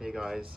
Hey guys,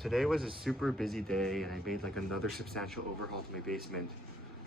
today was a super busy day and I made like another substantial overhaul to my basement.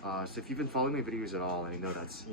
So if you've been following my videos at all, and I know that's,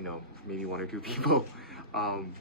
maybe one or two people, um,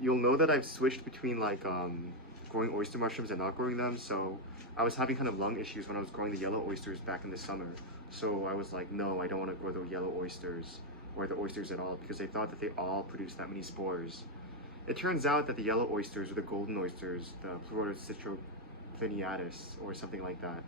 you'll know that I've switched between growing oyster mushrooms and not growing them. So I was having kind of lung issues when I was growing the yellow oysters back in the summer. So I was like, no, I don't want to grow the yellow oysters or the oysters at all because I thought that they all produce that many spores. It turns out that the yellow oysters or the golden oysters, the Pleurocytropliniatus or something like that,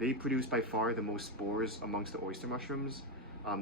they produce by far the most spores amongst the oyster mushrooms.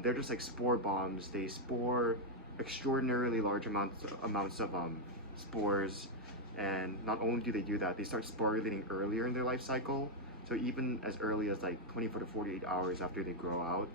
They're just like spore bombs. They spore extraordinarily large amounts of spores, and not only do they do that, they start sporulating earlier in their life cycle. So even as early as like 24 to 48 hours after they grow out,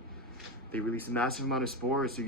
they release a massive amount of spores. So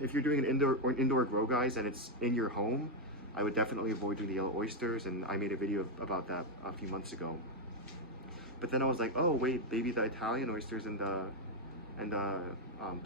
if you're doing an indoor grow, guys, and it's in your home, I would definitely avoid doing the yellow oysters. And I made a video about that a few months ago. But then I was like, oh wait, maybe the Italian oysters and the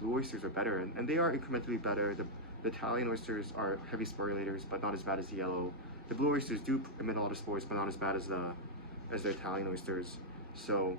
blue oysters are better, and they are incrementally better. The Italian oysters are heavy sporulators, but not as bad as the yellow. The blue oysters do emit a lot of spores, but not as bad as the Italian oysters. So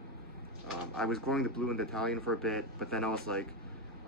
I was growing the blue and the Italian for a bit, but then I was like,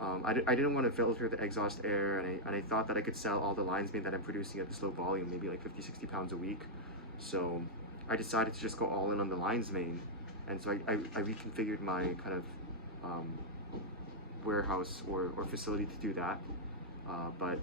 I didn't want to filter the exhaust air, and I thought that I could sell all the lion's mane that I'm producing at this low volume, maybe like 50-60 pounds a week. So I decided to just go all in on the lion's mane, and so I reconfigured my kind of warehouse or facility to do that. But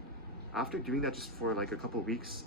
after doing that just for like a couple of weeks,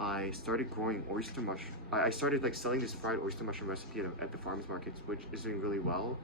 I started growing oyster mushroom. I started like selling this fried oyster mushroom recipe at the farmers markets, which is doing really well.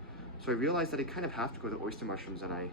So I realized that I kind of have to go to oyster mushrooms, and I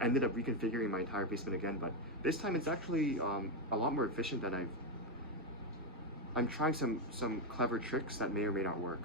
ended up reconfiguring my entire basement again. But this time it's actually a lot more efficient than I'm trying some clever tricks that may or may not work.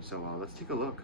So let's take a look.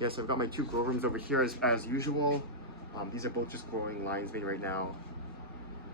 Yes, I've got my two grow rooms over here as usual. These are both just growing lion's mane right now.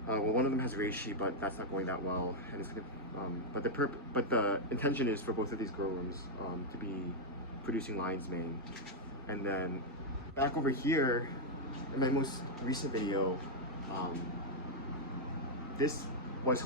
Well, one of them has reishi, but that's not going that well, and it's gonna. But the intention is for both of these grow rooms to be producing lion's mane. And then back over here, in my most recent video, this was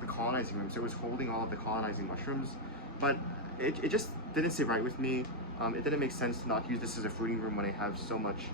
the colonizing room, so it was holding all of the colonizing mushrooms, but it just didn't sit right with me. It didn't make sense to not use this as a fruiting room when I have so much,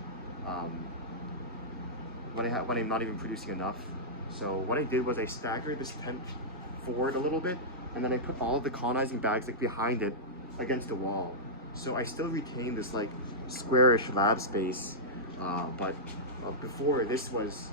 when I'm not even producing enough. So what I did was I staggered this tent forward a little bit, and then I put all of the colonizing bags like behind it against the wall. So I still retain this like squarish lab space, but before this was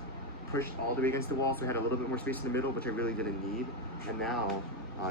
pushed all the way against the wall, so I had a little bit more space in the middle, which I really didn't need. And now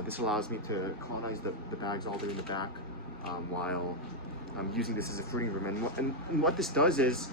this allows me to colonize the bags all the way in the back while I'm using this as a fruiting room. And what this does is,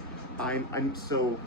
so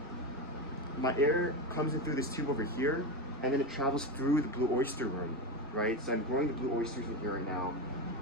my air comes in through this tube over here, and then it travels through the blue oyster room, right? So I'm growing the blue oysters in here right now,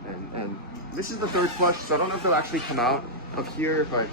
and this is the third flush, so I don't know if they'll actually come out of here, but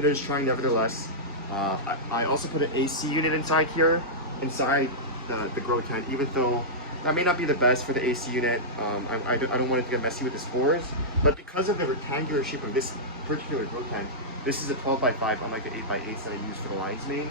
just trying nevertheless. I also put an AC unit inside here, inside the grow tent, even though that may not be the best for the AC unit. I don't want it to get messy with the spores, but because of the rectangular shape of this particular grow tent, this is a 12 by 5, unlike the 8 by 8s that I use for the lion's mane.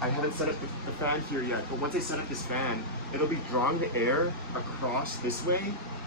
I haven't set up the fan here yet, but once I set up this fan, it'll be drawing the air across this way,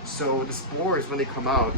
so the spores, when they come out,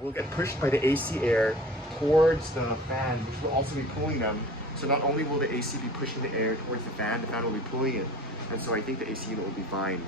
will get pushed by the AC air towards the fan, which will also be pulling them. So not only will the AC be pushing the air towards the fan will be pulling it. And so I think the AC unit will be fine.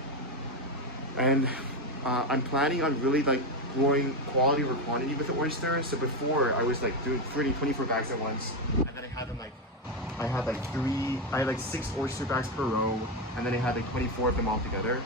And I'm planning on really like growing quality over quantity with the oyster. So before I was like doing 24 bags at once, and then I had them like, I had like 6 oyster bags per row, and then I had like 24 of them all together.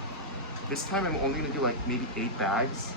This time I'm only gonna do like maybe 8 bags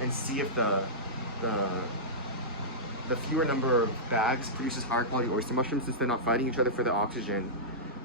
and see if the fewer number of bags produces higher quality oyster mushrooms, since they're not fighting each other for the oxygen.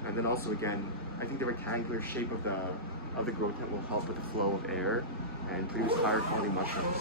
And then also again, I think the rectangular shape of the grow tent will help with the flow of air and produce higher quality mushrooms,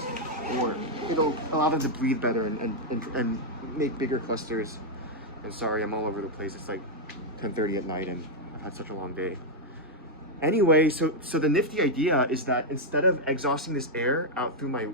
or it'll allow them to breathe better and make bigger clusters. And sorry, I'm all over the place. It's like 10:30 at night and I've had such a long day. Anyway, so the nifty idea is that instead of exhausting this air out through my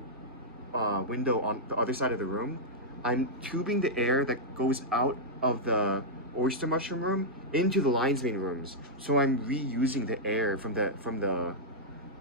window on the other side of the room, I'm tubing the air that goes out of the oyster mushroom room into the lion's mane rooms. So I'm reusing the air from the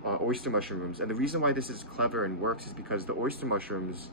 oyster mushrooms. And the reason why this is clever and works is because the oyster mushrooms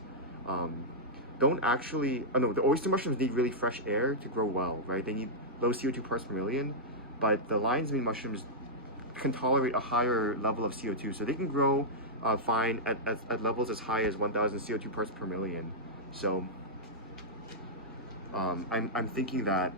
don't actually, oh no, the oyster mushrooms need really fresh air to grow well, right? They need low CO2 parts per million, but the lion's mane mushrooms can tolerate a higher level of CO2, so they can grow fine at levels as high as 1,000 CO2 parts per million. So I'm thinking that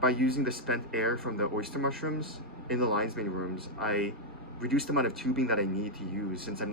by using the spent air from the oyster mushrooms in the lion's mane rooms, I reduce the amount of tubing that I need to use, since I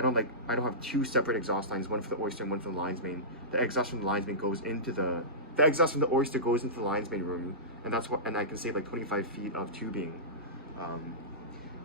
don't have two separate exhaust lines, one for the oyster and one for the lion's mane. The exhaust from the lion's mane goes into the exhaust from the oyster goes into the lion's mane room, and I can save like 25 feet of tubing.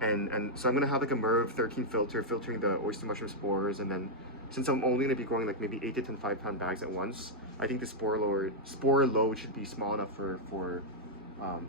And so I'm gonna have like a MERV 13 filter filtering the oyster mushroom spores, and then since I'm only gonna be growing like maybe 8 to 10 5-pound bags at once, I think the spore load should be small enough for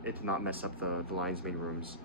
it to not mess up the lion's mane rooms.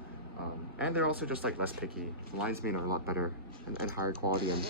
And they're also just like less picky. The lion's mane are a lot better and higher quality, and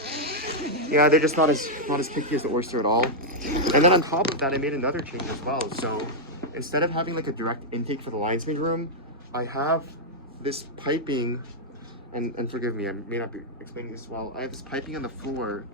yeah, they're just not as picky as the oyster at all. And then on top of that, I made another change as well. So instead of having like a direct intake for the lion's mane room, I have this piping, and forgive me, I may not be explaining this well. I have this piping on the floor,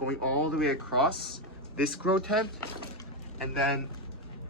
going all the way across this grow tent, and then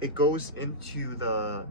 it goes into the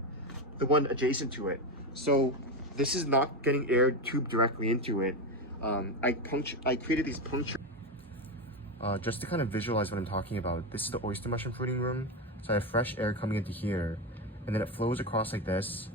one adjacent to it. So this is not getting air tubed directly into it. I created these punctures just to kind of visualize what I'm talking about. This is the oyster mushroom fruiting room. So I have fresh air coming into here, and then it flows across like this.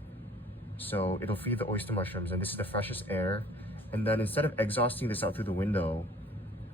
So it'll feed the oyster mushrooms, and this is the freshest air. And then instead of exhausting this out through the window,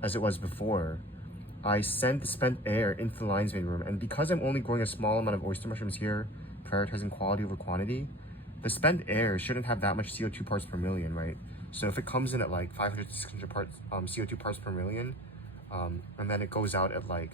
as it was before, I send the spent air into the lion's mane room. And because I'm only growing a small amount of oyster mushrooms here, prioritizing quality over quantity, the spent air shouldn't have that much CO2 parts per million, right? So if it comes in at like 500 to 600 parts, CO2 parts per million, and then it goes out at like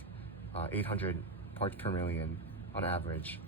800 parts per million on average,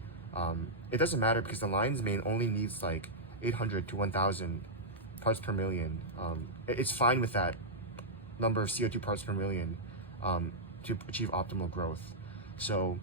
it doesn't matter because the lion's mane only needs like 800 to 1,000 parts per million. It's fine with that number of CO2 parts per million to achieve optimal growth. So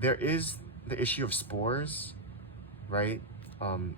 there is the issue of spores, right? And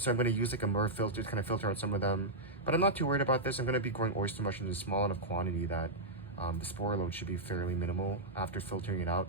so I'm going to use like a MERV filter to kind of filter out some of them, but I'm not too worried about this. I'm going to be growing oyster mushrooms in small enough quantity that the spore load should be fairly minimal after filtering it out,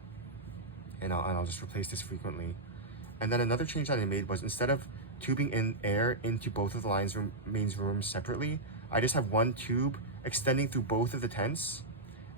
and I'll just replace this frequently. And then another change that I made was, instead of tubing in air into both of the lion's mane's rooms separately, I just have one tube extending through both of the tents,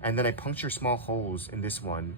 and then I puncture small holes in this one.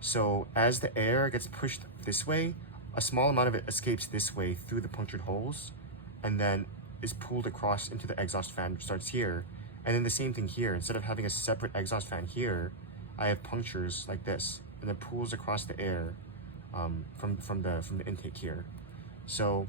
So as the air gets pushed this way, a small amount of it escapes this way through the punctured holes, and then is pulled across into the exhaust fan, which starts here. And then the same thing here. Instead of having a separate exhaust fan here, I have punctures like this, and it pulls across the air from the intake here. So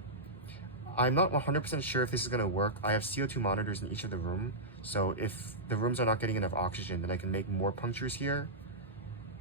I'm not 100% sure if this is going to work. I have CO2 monitors in each of the room, so if the rooms are not getting enough oxygen, then I can make more punctures here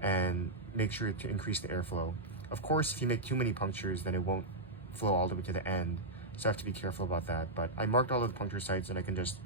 and make sure to increase the airflow. Of course, if you make too many punctures, then it won't flow all the way to the end, so I have to be careful about that. But I marked all of the puncture sites, and I can just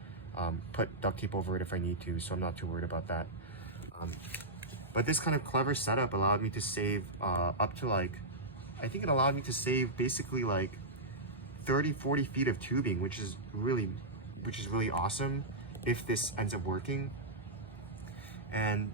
put duct tape over it if I need to, so I'm not too worried about that. But this kind of clever setup allowed me to save up to like, I think it allowed me to save basically like 30-40 feet of tubing, which is really awesome if this ends up working. And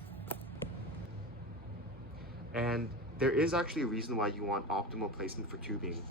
there is actually a reason why you want optimal placement for tubing.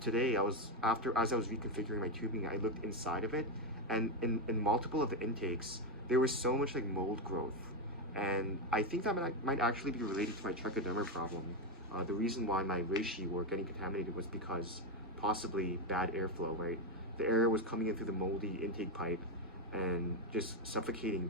Today, as I was reconfiguring my tubing, I looked inside of it, and in multiple of the intakes, there was so much like mold growth. And I think that might actually be related to my trichoderma problem. The reason why my reishi were getting contaminated was because possibly bad airflow, right? The air was coming in through the moldy intake pipe and just suffocating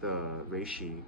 the reishi,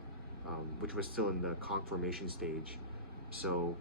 which was still in the conch formation stage. So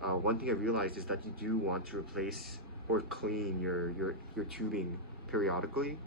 one thing I realized is that you do want to replace or clean your tubing periodically,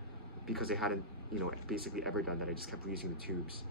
because I hadn't basically ever done that. I just kept reusing the tubes.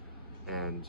And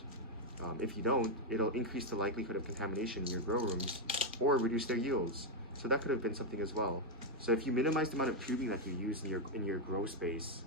if you don't, it'll increase the likelihood of contamination in your grow rooms or reduce their yields. So that could have been something as well. So if you minimize the amount of tubing that you use in your grow space,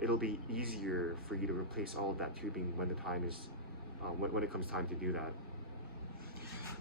it'll be easier for you to replace all of that tubing when the time is when it comes time to do that.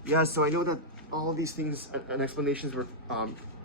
Yeah, so I know that all of these things and explanations were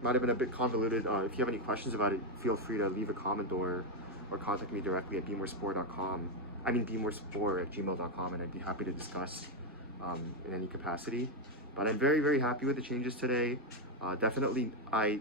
might have been a bit convoluted. If you have any questions about it, feel free to leave a comment or or contact me directly at bmorespore.com. I mean bmorespore@gmail.com, and I'd be happy to discuss in any capacity. But I'm very, very happy with the changes today. Definitely, I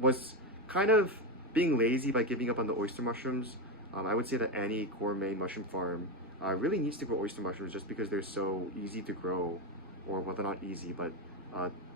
was kind of being lazy by giving up on the oyster mushrooms. I would say that any gourmet mushroom farm really needs to grow oyster mushrooms just because they're so easy to grow, or well, they're not easy, but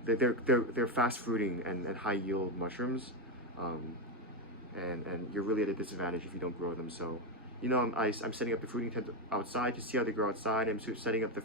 they're fast fruiting and high yield mushrooms, and you're really at a disadvantage if you don't grow them. So, you know, I'm setting up the fruiting tent outside to see how they grow outside. I'm setting up the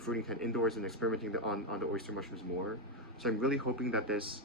fruiting tent indoors and experimenting on the oyster mushrooms more. So I'm really hoping that this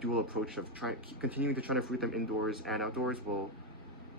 dual approach of continuing to try to fruit them indoors and outdoors will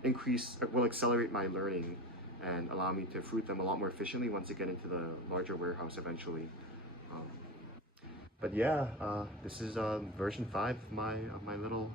accelerate my learning and allow me to fruit them a lot more efficiently once I get into the larger warehouse eventually. But yeah, this is version 5 of my little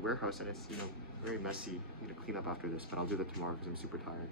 warehouse, and it's, you know, very messy. I need to clean up after this, but I'll do that tomorrow because I'm super tired.